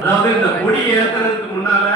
அதாவது இந்த கொடி ஏத்துறதுக்கு முன்னால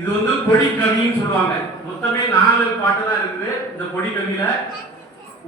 இது வந்து கொடி கவின்னு சொல்லுவாங்க. மொத்தமே 4 பாட்டு தான் இருக்குது இந்த கொடி கவியில.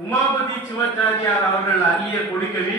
உமாபதி சிவாச்சாரியார் அவர்கள் அருளிய கொடிக்கவி.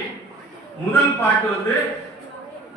முதல் பாட்டு வந்து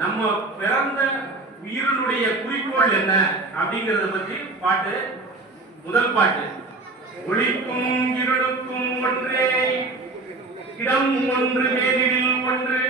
நம்ம பிறந்த உயிரினுடைய குறிக்கோள் என்ன அப்படிங்கறத பத்தி பாட்டு. முதல் பாட்டு ஒளிக்கும் இருளுக்கும் ஒன்றே இடம் ஒன்று மேலில் ஒன்று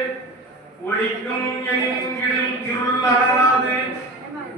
ஒளிக்கும் என்கிறில் இருள் அறாது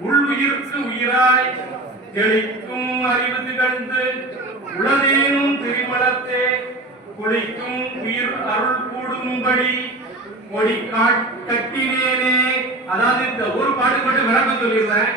உள்உயிர்க்கு உயிராய் தெளிக்கும் அறிவு திகழ்ந்து உளதேனும் திரிமலத்தே குளிக்கும் உயிர் அருள் கூடும்படி கொடி கட்டினேனே. அதாவது இந்த ஒரு பாட்டு மட்டும் விளக்கம் சொல்லிடுறேன்.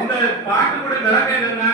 இந்த பாட்டு கூட விளக்கம் என்னன்னா,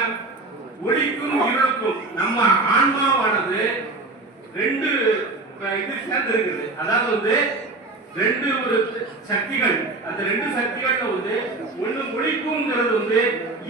ஒளிக்கும் இருளுக்கும் நம்ம ஆன்மாவானது 2 இது சேர்ந்து இருக்குது. அதாவது வந்து 2 ஒரு சக்திகள். அந்த 2 சக்திகள்ல வந்து ஒண்ணு ஒளிக்கும்ங்கிறது வந்து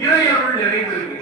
இறை அருள் நிறைந்திருக்கு.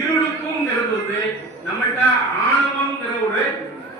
இருளுக்கும்ங்கிறது வந்து நம்மகிட்ட ஆணவம்ங்கிற ஒரு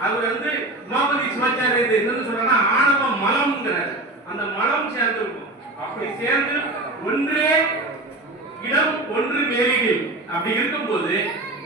அவர் வந்து உமாபதி சிவாச்சாரியர் என்னன்னு சொல்றாங்கன்னா ஆணவ மலம்ங்கிறார். அந்த மலம் சேர்ந்து இருக்கும். அப்படி சேர்ந்து ஒன்றே இடம் ஒன்று மேலிடில் அப்படி இருக்கும்போது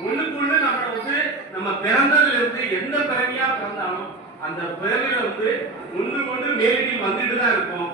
ஒண்ணுக்குள்ள நம்ம வந்து நம்ம பிறந்ததுல இருந்து எந்த பிறவியா பிறந்தாலும் அந்த பிறவில வந்து ஒன்று மேலிடில் வந்துட்டு தான் இருக்கும்.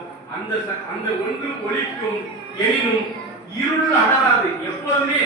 அந்த ஒன்று ஒளிக்கும் எனினும் இருள் அடராது. எப்போதுமே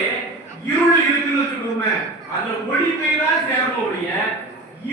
இருள் இருக்குன்னு சொல்லுவோமே, அந்த ஒளிப்பை தான் சேரக்கூடிய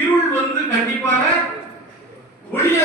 இருள் வந்து கண்டிப்பாக ஒளிய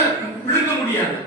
விழுக்க முடியாது.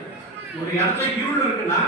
ஒரு இடத்துல இருள் இருக்குன்னா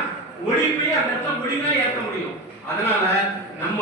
ஒளிப்பை அந்த இடத்துல ஒளிதான் ஏற்ற முடியும். அதனால நம்ம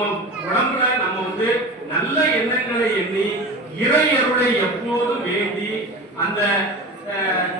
உடம்புல நம்ம வந்து நல்ல எண்ணங்களை எண்ணி இறை அருளை எப்போதும் வேண்டி அந்த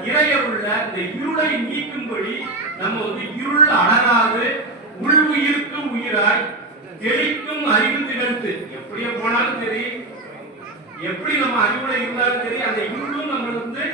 இறை அருள்ல இந்த இருளை நீக்கும்படி நம்ம வந்து இருள் அடராது உள் உயிர்க்கு உயிராய் தெளிக்கும் அறிவு திகழ்த்து. எப்படியே போனாலும் சரி, எப்படி நம்ம அறிவுல இருந்தாலும் சரி, அந்த இருளும் நம்ம வந்து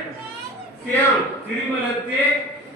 சேரும். திருமலத்தே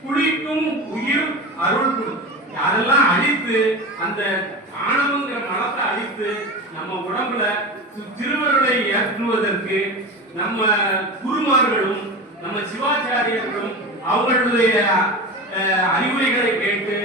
குளிக்கும் உயிர் அருள் அதெல்லாம் அழித்து அந்த ஆணவங்கிற மலத்தை அழித்து நம்ம உடம்புல திருவருளை ஏற்றுவதற்கு நம்ம குருமார்களும் நம்ம சிவாச்சாரியர்களும் அவர்களுடைய அறிவுரைகளை கேட்டு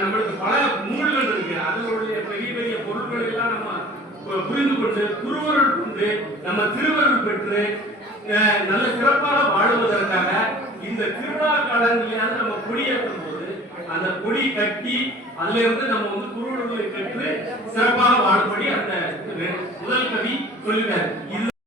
நம்மளுக்கு பல நூல்கள் இருக்கு. அதனுடைய பெரிய பெரிய பொருட்கள் எல்லாம் நம்ம புரிந்து கொண்டு குருவருள் கொண்டு நம்ம திருவருள் பெற்று நல்ல சிறப்பாக வாழுவதற்காக இந்த திருவிழா காலங்களில் நம்ம கொடியேற்றும் போது அந்த கொடி கட்டி அதுல இருந்து நம்ம வந்து குருவருளை பெற்று சிறப்பாக வாழும்படி அந்த முதல் கவி சொல்லுகிறார்.